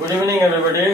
Good evening, everybody.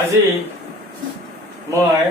আজি মই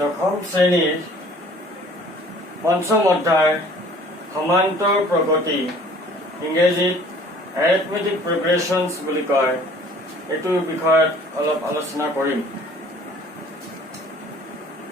দশম শ্ৰেণীৰ পঞ্চম অধ্যায় সমান্তৰ প্ৰগতি ইংৰাজীত এৰিথমেটিক প্ৰগ্ৰেশ্যনছ বুলি কয় এইটোৰ বিষয়ত অলপ আলোচনা কৰিম।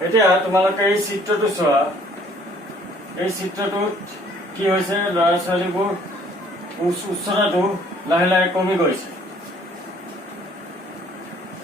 এতিয়া তোমালোকে এই চিত্ৰটো চোৱা। এই চিত্ৰটোত কি হৈছে, ল'ৰা ছোৱালীবোৰ উচ্চতাটো লাহে লাহে কমি গৈছে।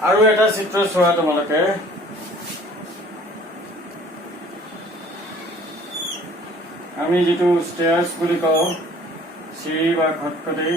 আৰু এটা চিত্ৰ চোৱা তোমালোকে। আমি যিটো ষ্টেয়াৰ্ছ বুলি কওঁ, চিৰি বা খটখটি,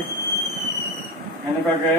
এনেকুৱাকে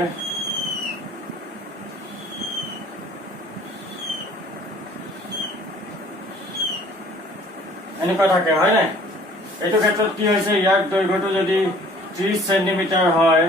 এনেকুৱা থাকে, হয় নাই? এইটো ক্ষেত্ৰত কি হৈছে, ইয়াৰ দৈৰ্ঘ্যটো যদি 30 সেণ্টিমিটাৰ হয়,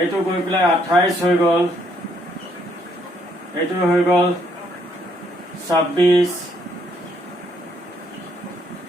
এইটো গৈ পেলাই 28 হৈ গ'ল, এইটো হৈ গ'ল 26,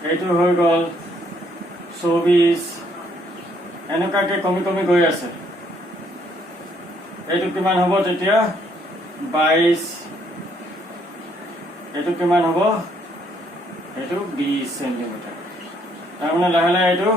এইটো হৈ গ'ল 24, এনেকুৱাকে কমি কমি গৈ আছে। এইটো কিমান হ'ব তেতিয়া? 22, এইটো কিমান হ'ব? এইটো 20 সেণ্টিমিটাৰ। তাৰমানে লাহে লাহে এইটো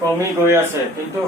কমি গৈ আছে, কিন্তু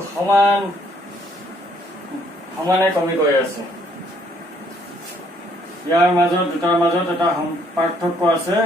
সমানে কমি গৈ আছে। ইয়াৰ মাজত দুটাৰ মাজত এটা পাৰ্থক্য আছে।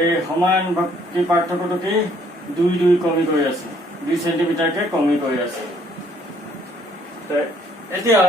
এই সমান কি পাৰ্থক্যটো কি? 2 কমি গৈ আছে, 2 সেণ্টিমিটাৰকে কমি গৈ আছে। এতিয়া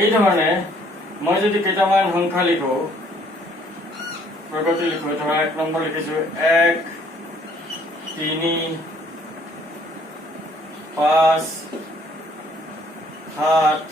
এই ধৰণে মই যদি কেইটামান সংখ্যা লিখো, প্ৰগতি লিখো, ধৰা 1 নম্বৰ লিখিছো 1, 3, 5, 7,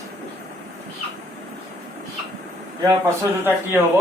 ইয়াৰ পাছত দুটা কি হ'ব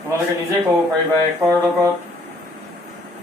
তোমালোকে নিজে ক'ব পাৰিবা। 1ৰ লগত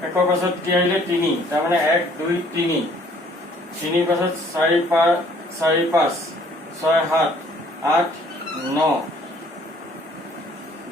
1ৰ পাছত কি আহিলে? 3, তাৰমানে 1, 2, 3, 3 পাছত 4, 5, 6, 7, 8, 9,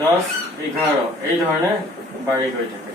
10, 11, এই ধৰণে বাঢ়ি গৈ থাকে।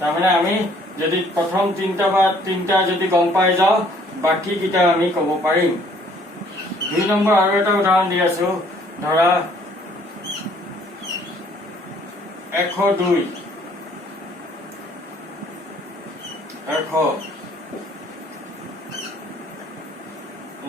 তাৰমানে আমি যদি প্ৰথম তিনিটা যদি গম পাই যাওঁ, বাকী কেইটা আমি ক'ব পাৰিম। 2 নম্বৰ আৰু এটা উদাহৰণ দি আছো। ধৰা 102,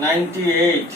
98,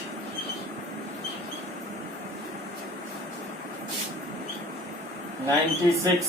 96,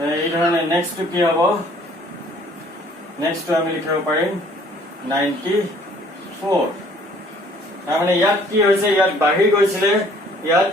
এই ধৰণে নেক্সটটো কি হ'ব? নেক্সটটো আমি লিখিব পাৰিম 94। তাৰমানে ইয়াত কি হৈছে, ইয়াত বাঢ়ি গৈছিলে, ইয়াত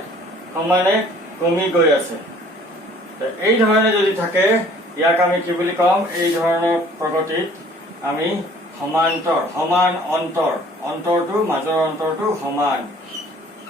সমানে কমি গৈ আছে। এই ধৰণে যদি থাকে, ইয়াক আমি কি বুলি কম? এই ধৰণৰ প্ৰগতিত আমি সমান্তৰ, সমান অন্তৰ, অন্তৰটো মাজৰ অন্তৰটো সমান,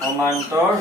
সমান্তৰ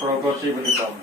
প্ৰগতি বুলি কম।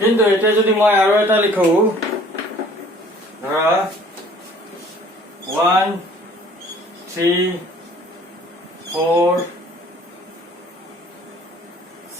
কিন্তু এতিয়া যদি মই আৰু এটা লিখো, ধৰা 1, 3, 4,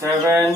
7,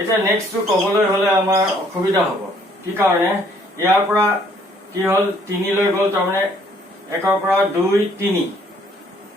এতিয়া নেক্সটটো ক'বলৈ হলে আমাৰ অসুবিধা হ'ব। কি কাৰণে? ইয়াৰ পৰা কি হ'ল, 3 লৈ গ'ল, তাৰমানে 1ৰ পৰা 2, 3,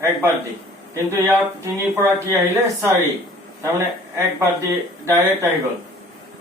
1 বাদ দি, কিন্তু ইয়াৰ 3ৰ পৰা কি আহিলে? 4, তাৰমানে 1 বাদ দি ডাইৰেক্ট আহি গ'ল।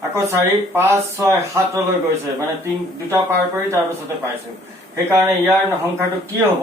আকৌ 4, 5, 6, 7 লৈ গৈছে, মানে 2টা পাৰ কৰি তাৰপিছতে পাইছো। সেইকাৰণে ইয়াৰ সংখ্যাটো কি হ'ব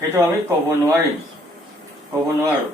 সেইটো আমি ক'ব নোৱাৰো।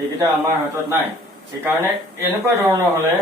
এইকেইটা আমাৰ হাতত নাই। সেইকাৰণে এনেকুৱা ধৰণৰ হলে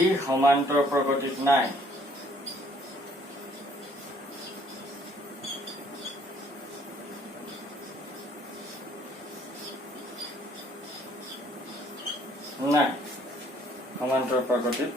ই সমান্তৰ প্ৰগতিত নাই। নাই, সমান্তৰ প্ৰগতিত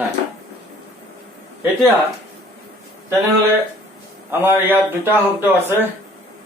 নাই। এতিয়া তেনেহলে আমাৰ ইয়াত দুটা শব্দ আছে,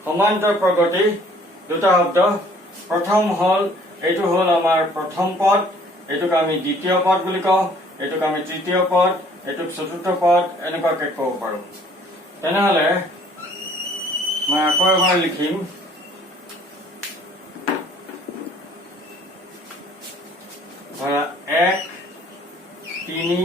সমান্তৰ প্ৰগতি, দুটা শব্দ। প্ৰথম হল, এইটো হল আমাৰ প্ৰথম পদ, এইটোক আমি দ্বিতীয় পদ বুলি কওঁ, এইটোক আমি তৃতীয় পদ, এইটোক চতুৰ্থ পদ, এনেকুৱাকে ক'ব পাৰো। তেনেহলে মই আকৌ এবাৰ লিখিম, ধৰা 1, 3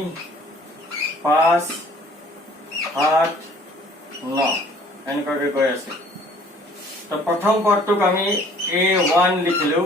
5 8 9 এনেকুৱাকৈ গৈ আছে। তো প্ৰথম পদটোক আমি A1 লিখিলো,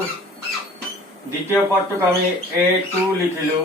দ্বিতীয় পদটোক আমি A2 লিখিলো,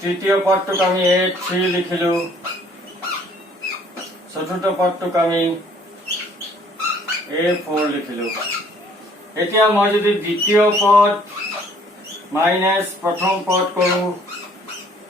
তৃতীয় পদটোক আমি A3 লিখিলো, চতুৰ্থ পদটোক আমি A4 লিখিলো। এতিয়া মই যদি দ্বিতীয় পদ মাইনাস প্ৰথম পদ কৰো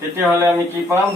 তেতিয়াহ'লে আমি কি পাম?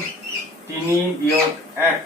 3 বিয়োগ 1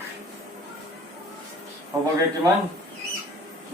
হবগে কিমান?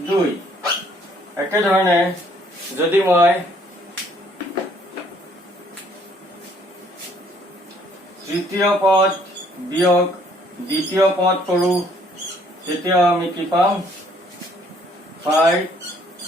2। একেধৰণে যদি মই তৃতীয় পদ বিয়োগ দ্বিতীয় পদ কৰো তেতিয়া আমি কি পাম? 5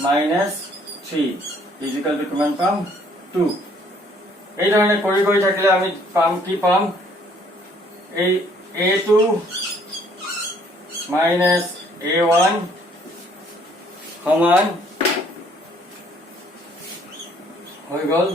minus 3 is equal to কিমান পাম? 2। এই ধৰণে কৰি গৈ থাকিলে আমি পাম কি পাম? এই A2 minus A1 সমান হৈ গল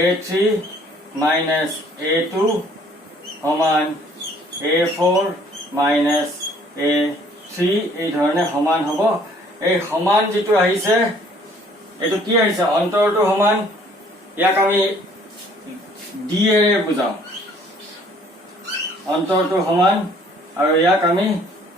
A3 minus A2 সমান A4 minus A3 এই ধৰণে সমান হ'ব। এই সমান যেটো আহিছে এটো কি আহিছে? অন্তৰটো সমান। ইয়াক আমি ডি এৰে বুজাও। অন্তৰটো সমান আৰু ইয়াক আমি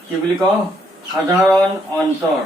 কি বুলি কওঁ? সাধাৰণ অন্তৰ।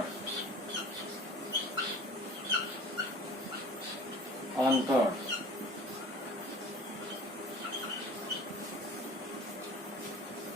অন্তৰ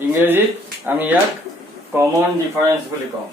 ইংৰাজীত আমি ইয়াক কমন ডিফাৰেন্স বুলি কওঁ।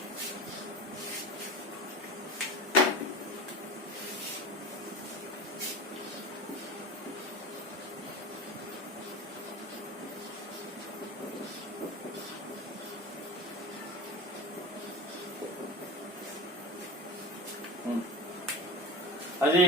আজি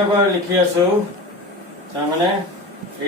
এবাৰ লিখি আছো তাৰমানে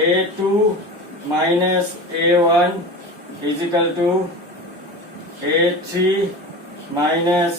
A2 minus A1 is equal to A3 minus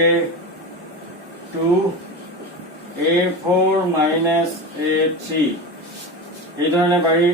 A2 A4 minus A3 এই ধৰণে বাঢ়ি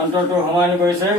অন্তৰটো সমান কৰিছে।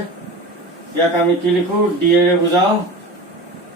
ইয়াক আমি কি লিখো? ডি এৰে বুজাও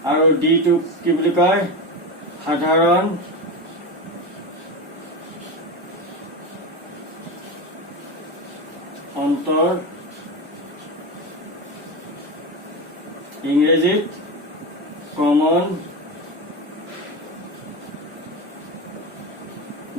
আৰু ডি টো কি বুলি কয়? সাধাৰণ অন্তৰ, ইংৰাজীত কমন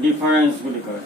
ডিফাৰেন্স বুলি কয়।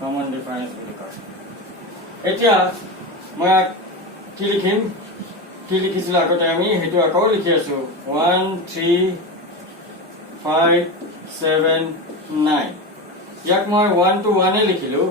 কমন ডিফাৰেন্স বুলি কয়। এতিয়া মই কি লিখিম? কি লিখিছিলো আগতে আমি সেইটো আকৌ লিখি আছো। 1 3 5 7 9 ইয়াক মই 1 to 1 লিখিলো।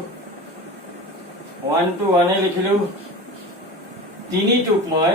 1 to 1 লিখিলো। 3 টোক মই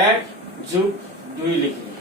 1 যোগ 2 লিখিলো।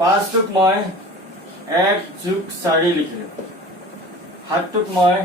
5 টোক মই 1 যোগ 4 লিখিলো। 7 টোক মই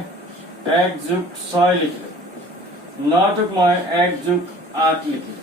1 যোগ 6 লিখিলো। 9 টোক মই 1 যোগ 8 লিখিলো।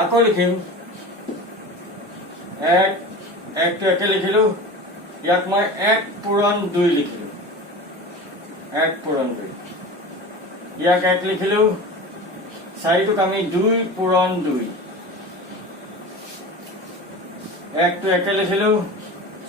আকৌ লিখিম 1 টো একে লিখিলো। ইয়াক মই 1 পূৰণ 2 লিখিলো। 1 পূৰণ 2 ইয়াক 1 লিখিলো। 4 টোক আমি 2 পূৰণ 2 1 টো একে লিখিলো।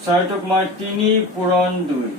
6 টোক মই 3 পূৰণ 2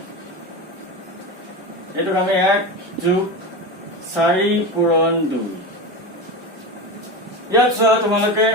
এটোক আমি 1 যোগ 4 পূৰণ 2 ইয়াত চোৱা তোমালোকে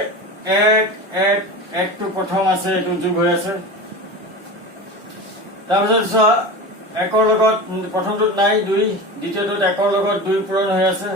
1 1 1 টো প্ৰথম আছে এটো যোগ হৈ আছে। তাৰপিছত চোৱা 1 ৰ লগত প্ৰথমটোত নাই 2, দ্বিতীয়টোত 1 ৰ লগত 2 পূৰণ হৈ আছে,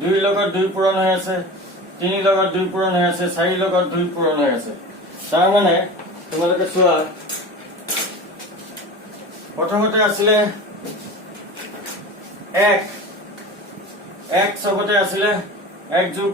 2 ৰ লগত 2 পূৰণ হৈ আছে, 3 ৰ লগত 2 পূৰণ হৈ আছে, 4 ৰ লগত 2 পূৰণ হৈ আছে। তাৰ মানে তোমালোকে চোৱা প্ৰথমতে আছিলে 1 চবতে আছিলে 1 যোগ।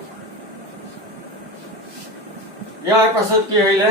ইয়াৰ পাছত কি হইলে?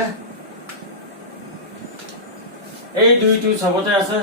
এই 2টো সবতে আছে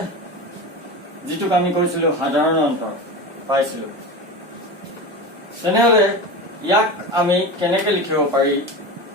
যেটোক আমি কৈছিলো সাধাৰণ অন্তৰ পাইছিলো। তেনেহলে ইয়াক আমি কেনেকে লিখিব পাৰি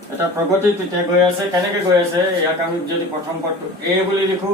এটা প্ৰগতি তেতিয়া গৈ আছে কেনেকৈ গৈ আছে ইয়াক আমি যদি প্ৰথম পদটো a বুলি লিখো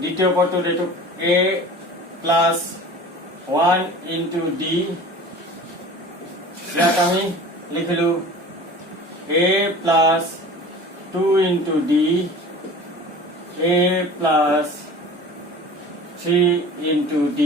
দ্বিতীয় পদটোত এইটো a প্লাছ 1 ইনটু d ইয়াক আমি লিখিলো a plus 2 into d a plus 3 into d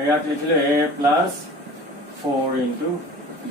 ইয়াক লিখিলো a প্লাছ 4 ইনটু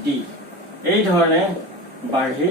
d এই ধৰণে বাঢ়ি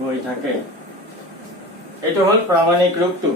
গৈ থাকে এইটো হল প্ৰামাণিক ৰূপটো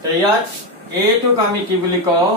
তো ইয়াত এটোক আমি কি বুলি কওঁ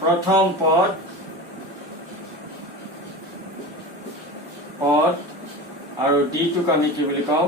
প্ৰথম পদ আৰু ডি টোক আমি কি বুলি কওঁ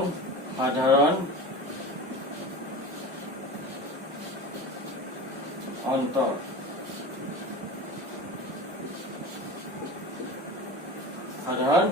সাধাৰণ অন্তৰ সাধাৰণ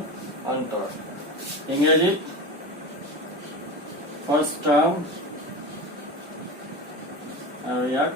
অন্তৰ ইংৰাজীত ফাৰ্ষ্ট টাৰ্ম আৰু ইয়াক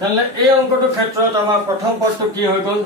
তাহলে এই অংকটোৰ ক্ষেত্ৰত আমাৰ প্ৰথম পদটো কি হৈ গল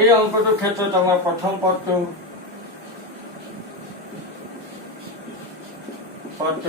এই অংকটোৰ ক্ষেত্ৰত আমাৰ প্ৰথম পদটো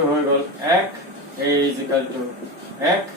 হৈ গল 1 a ইকুয়াল টু 1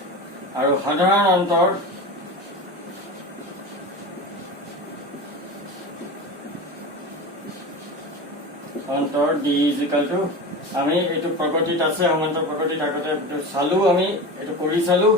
আৰু সাধাৰণ অন্তৰ d ইকুয়াল টু আমি এটো প্ৰগতিত আছে সমান্তৰ প্ৰগতিত আগতে চালু আমি এটো কৰি চালু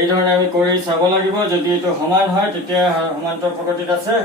এই ধৰণে আমি কৰি চাব লাগিব যদি এটো সমান হয় তেতিয়া সমান্তৰ প্ৰগতিত আছে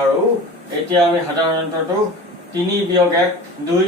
আৰু এতিয়া আমি সাধাৰণ অন্তৰটো 3 বিয়োগ 1 2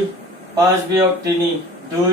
5 বিয়োগ 3 2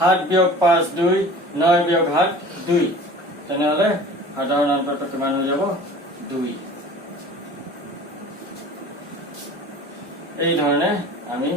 7 বিয়োগ 5 2 9 বিয়োগ 7 2 তেনেহলে সাধাৰণ অন্তৰটো কিমান হৈ যাব 2 এই ধৰণে আমি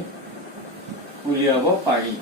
উলিয়াব পাৰি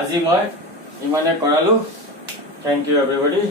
আজি মই ইমানে কৰালো থ্যাংক ইউ এভৰিবডি